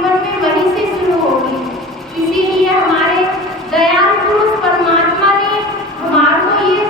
जीवन में वहीं से शुरू होगी। इसीलिए हमारे दयाल पुरुष परमात्मा ने हमारे ये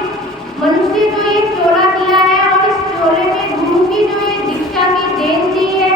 मनुष्य जो ये चोला दिया है और इस चोले में गुरु की जो ये दीक्षा की देन दी है,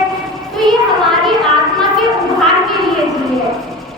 तो ये हमारी आत्मा के उद्धार के लिए दी है।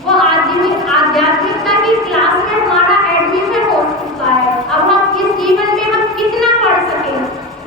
वो आध्यात्मिकता की क्लास में हमारा एडमिशन हो चुका है। अब हम इस जीवन में हम कितना पढ़ सकें,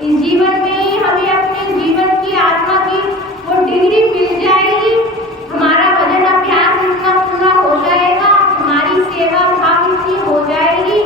इस जीवन में ही हमें अपने जीवन की आत्मा की वो डिग्री मिल जाएगी। हमारा भजन अभ्यास इतना पूरा हो जाएगा, हमारी सेवा भाव इतनी हो जाएगी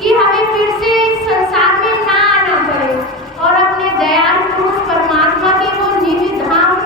कि हमें फिर से इस संसार में ना आना पड़े और अपने दयाल पुरुष परमात्मा के वो निज धाम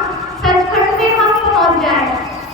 सचखंड में हम पहुंच जाए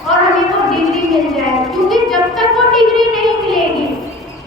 और हमें वो डिग्री मिल जाए। क्योंकि जब तक वो डिग्री नहीं मिलेगी,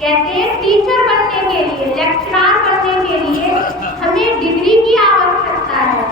कहते हैं टीचर बनने के लिए, लेक्चरर बनने के लिए हमें डिग्री की आवश्यकता है।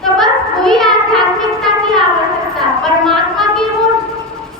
तो बस वही आध्यात्मिकता की आवश्यकता, परमात्मा के वो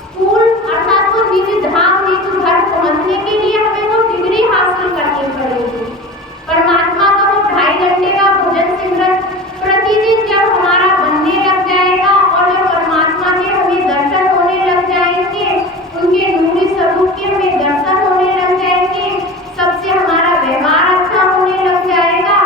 स्कूल अर्थात वो निज धाम निज घर पहुंचने के लिए हमें वो डिग्री हासिल करनी पड़ेगी। परमात्मा का वो 2.5 घंटे का भजन सिमरन प्रतिदिन जब हमारा बनने लग जाएगा और जब परमात्मा के हमें दर्शन होने लग जाएंगे, उनके नूरी स्वरूप के हमें दर्शन होने लग जाएंगे, सबसे हमारा व्यवहार अच्छा होने लग जाएगा,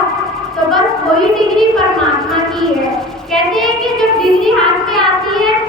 तो बस वही डिग्री परमात्मा की है। कहते हैं कि जब डिग्री हाथ में आती है,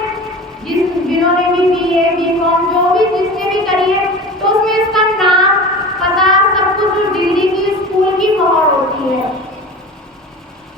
जिन्होंने भी BA BCom जो भी जिसने भी करी है, तो उसमें इसका नाम पता सब कुछ डिग्री की स्कूल की मोहर होती है।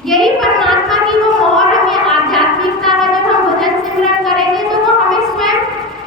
यही परमात्मा की वो मोहर हमें आध्यात्मिकता का जब हम भजन सिमरन करेंगे तो वो हमें स्वयं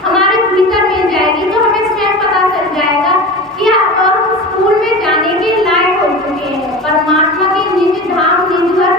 हमारे भीतर मिल जाएगी। तो हमें स्वयं पता चल जाएगा कि अब हम स्कूल में जाने के लायक हो चुके हैं, परमात्मा के निज धाम निज घर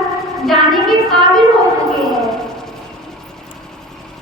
जाने के काबिल हो चुके हैं।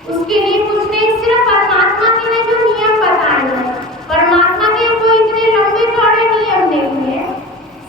उसके लिए कुछ नहीं, सिर्फ परमात्मा के ने जो नियम बताए हैं, परमात्मा के कोई इतने लंबे चौड़े नियम नहीं है।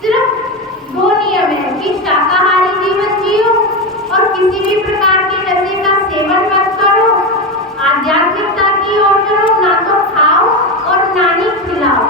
सिर्फ 2 नियम है कि शाकाहारी जीवन जियो और किसी भी प्रकार के नशे का सेवन मत करो, आध्यात्मिकता की ओर चलो, ना तो खाओ और ना ही खिलाओ।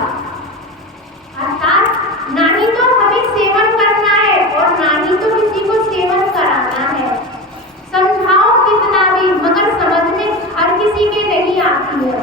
अर्थात ना ही तो हमें सेवन करना है और ना ही तो किसी को सेवन कराना है। समझाओ कितना भी, मगर समझ में हर किसी के नहीं आती है।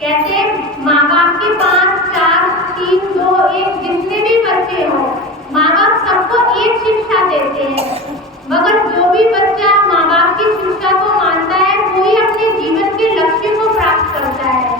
कहते हैं माँ बाप के 5 4 3 2 1 जितने भी बच्चे हो, माँ बाप सबको एक शिक्षा देते हैं, मगर जो भी बच्चा माँ बाप की शिक्षा को मानता है वही अपने जीवन के लक्ष्य को प्राप्त करता है।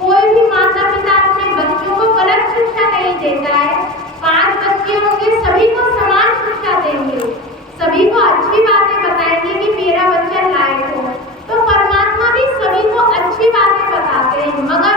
कोई भी माता पिता अपने बच्चों को गलत शिक्षा नहीं देता है। 5 बच्चे होंगे, सभी को समान शिक्षा देंगे, सभी को अच्छी बातें बताएंगे कि मेरा बच्चा लायक हो। तो परमात्मा भी सभी को अच्छी बातें बताते हैं, मगर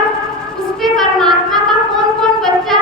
उस पे परमात्मा का कौन कौन बच्चा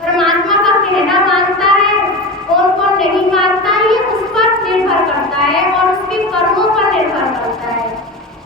परमात्मा का कहना मानता है, कौन कौन नहीं मानता है, ये उस पर निर्भर करता है और उसके कर्मों पर निर्भर करता है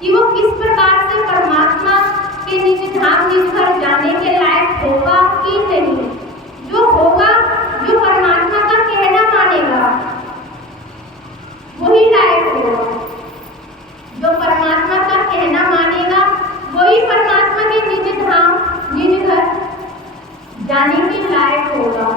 कि वो किस प्रकार से परमात्मा के निज धाम निज घर जाने के लायक होगा कि नहीं। जो होगा, जो परमात्मा का कहना मानेगा वही लायक होगा, जो परमात्मा का कहना मानेगा वही परमात्मा के निज धाम निज घर जाने के लायक होगा।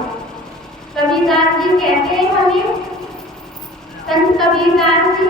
कबीरदास जी कहते हैं हमें, संत कबीरदास जी,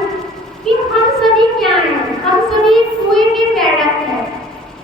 कि हम सभी क्या हैं, हम सभी कुएं के मेढक हैं।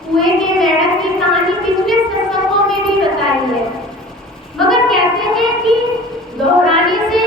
कुएं के मेढक की कहानी पिछले सत्संगों में भी बताई है, मगर कहते हैं कि दोहराने से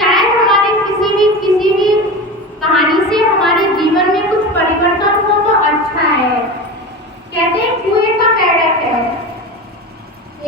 शायद हमारे किसी भी कहानी से हमारे जीवन में कुछ परिवर्तन हो तो अच्छा है। कहते हैं कुएं का मेढक है।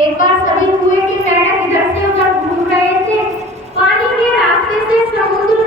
एक बार सभी कुएं के मेढक इधर से उधर घूम रहे थे, पानी के रास्ते से समुद्र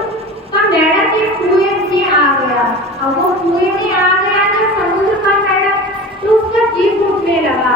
का मेढक एक कुएं में आ गया। अब वो कुएं में आ गया जब समुद्र का मेढक, तो उसका जी घुटने लगा।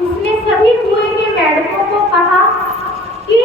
उसने सभी कुएं के मेढकों को कहा कि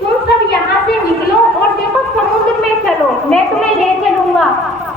तुम सब यहाँ से निकलो और देखो समुद्र में चलो, मैं तुम्हें ले चलूंगा,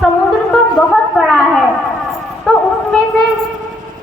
समुद्र तो बहुत बड़ा है। तो उसमें से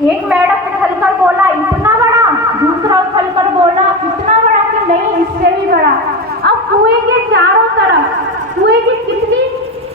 एक मेढक उछलकर बोला इतना बड़ा, दूसरा उछलकर बोला इतना बड़ा कि नहीं इससे भी बड़ा। अब कुएं के चारों तरफ कुएं की कितनी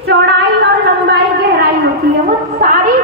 चौड़ाई और लंबाई गहराई होती है वो सारी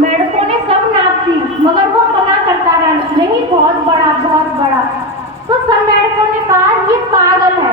मेढकों ने सब नाप दी, मगर वो मना करता रहा नहीं बहुत बड़ा बहुत बड़ा। तो सब मेढकों ने कहा ये पागल है,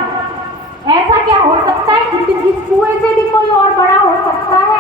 ऐसा क्या हो सकता है, इस कुएं से भी कोई और बड़ा हो सकता है।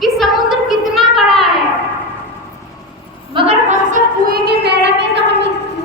कि समुद्र कितना बड़ा है, मगर हम सब कुएं के मेढ़ा में तो हम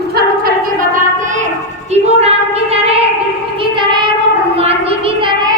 उछल उछल के बताते हैं कि वो राम की तरह, कृष्ण की तरह, वो हनुमान जी की तरह,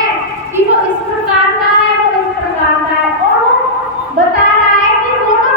कि वो इस प्रकार का है, वो इस प्रकार का है। और वो बता रहा है कि वो तो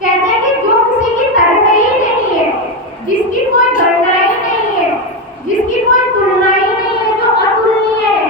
कहते हैं कि जो किसी की तरह ही नहीं है, जिसकी कोई गणना ही नहीं है, जिसकी कोई तुलना ही नहीं है, जो अतुलनीय है,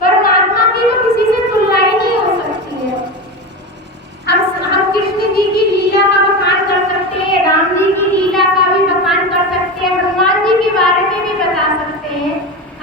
परमात्मा की तो किसी से तुलना ही नहीं हो सकती है। हम कृष्ण जी की लीला का बखान कर सकते हैं, राम जी की लीला का भी बखान कर सकते हैं, हनुमान जी के बारे में भी बता सकते हैं,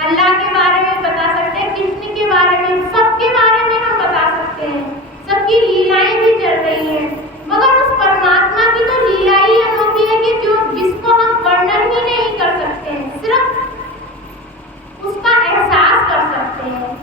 अल्लाह के बारे में बता सकते हैं, कृष्ण के बारे में, सबके बारे में हम बता सकते हैं, सबकी लीलाएं भी चल रही हैं। मगर उस परमात्मा की तो लीला ही अनोखी है कि जो जिसको हम वर्णन ही नहीं कर सकते हैं, सिर्फ उसका एहसास कर सकते हैं।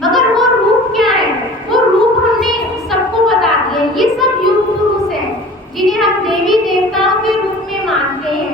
मगर वो रूप क्या है? वो रूप हमने सबको बता दिया। ये सब युग पुरुष हैं जिन्हें हम देवी देवताओं के रूप में मानते हैं,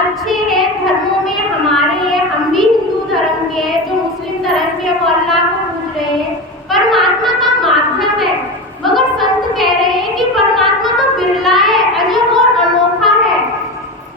अच्छे हैं, धर्मों में हमारे हैं, हम भी हिंदू धर्म के हैं, जो मुस्लिम धर्म के वो अल्लाह को पूज रहे हैं, परमात्मा का माध्यम है। मगर संत कह रहे हैं कि परमात्मा तो बिरला है, अजब और अनोखा है,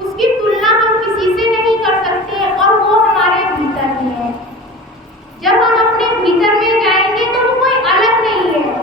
उसकी तुलना हम किसी से नहीं कर सकते और वो हमारे भीतर ही है। जब हम अपने भीतर में जाएंगे तो वो कोई अलग नहीं है,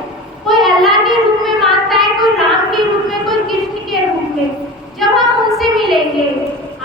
कोई अल्लाह के रूप में मानता है, कोई राम के रूप में, कोई कृष्ण के रूप में। जब हम उनसे मिलेंगे,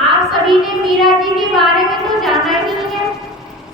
आप सभी ने मीरा जी के बारे में तो जाना ही है,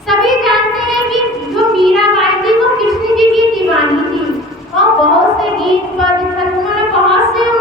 सभी जानते हैं कि जो मीराबाई थी वो कृष्ण जी की दीवानी थी और बहुत से गीत पद उन्होंने बहुत से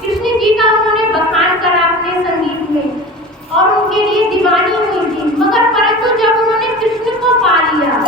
कृष्ण जी का उन्होंने बखान करा अपने संगीत में और उनके लिए दीवानी हुई थी। मगर परंतु जब उन्होंने कृष्ण को पा लिया,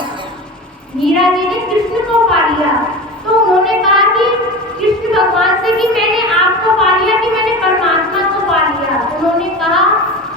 मीरा जी ने कृष्ण को पा लिया, तो उन्होंने कहा कि कृष्ण भगवान से कि मैंने आपको पा लिया, कि मैंने परमात्मा को पा लिया। उन्होंने कहा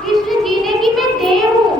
कृष्ण जी ने कि मैं देव हूँ,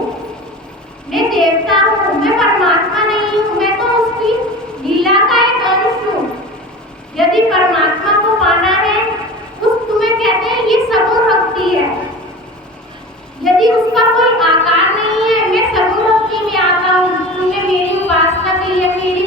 मैं देवता हूँ, मैं परमात्मा नहीं हूँ, मैं तो उसकी लीला का एक अंश हूँ। यदि परमात्मा को पाना है, उस तुम्हें कहते हैं ये सगुण भक्ति है। यदि उसका कोई आकार नहीं है, मैं सगुण भक्ति में आता हूँ, तुमने मेरी उपासना की है, मेरी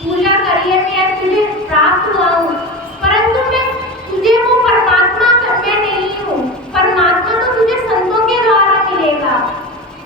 पूजा करी है, मैं तुझे प्राप्त हुआ हूँ, परंतु मैं तुझे वो परमात्मा मैं नहीं हूँ, परमात्मा तो तुझे संतों के द्वारा मिलेगा।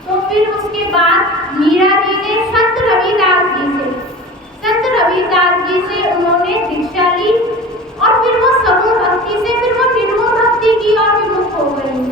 तो फिर उसके बाद मीरा जी ने संत रविदास जी से उन्होंने दीक्षा ली और फिर वो सगुण भक्ति से फिर वो निर्गुण भक्ति की और विमुख हो गई।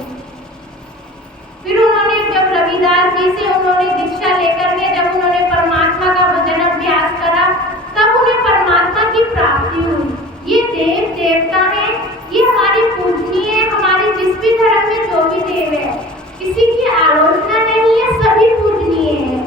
फिर उन्होंने जब रविदास जी से उन्होंने दीक्षा लेकर के जब उन्होंने परमात्मा का भजन अभ्यास करा, तब उन्हें परमात्मा की प्राप्ति हुई। ये देव देवता हैं, ये हमारी पूजनीय है, हमारे जिस भी धर्म में जो भी देव है, किसी की आलोचना नहीं है, सभी पूजनीय है।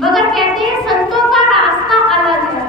मगर कहते हैं संतों का रास्ता अलग है,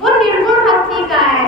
वो निर्गुण भक्ति का है।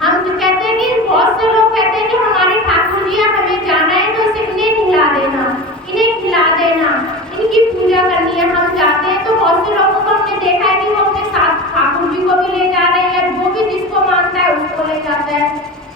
हम जो कहते हैं कि बहुत से लोग कहते हैं कि हमारे ठाकुर जी हमें जाना है तो इसे इन्हें खिला देना, इन्हें खिला देना, इनकी पूजा करनी है। हम जाते हैं तो बहुत से लोगों को हमने देखा है कि वो अपने साथ ठाकुर जी को भी ले जा रहे हैं, जो भी जिसको मानता है उसको ले जाता है।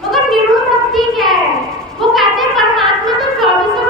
मगर निर्गुण भक्ति क्या है? वो कहते हैं परमात्मा तो 24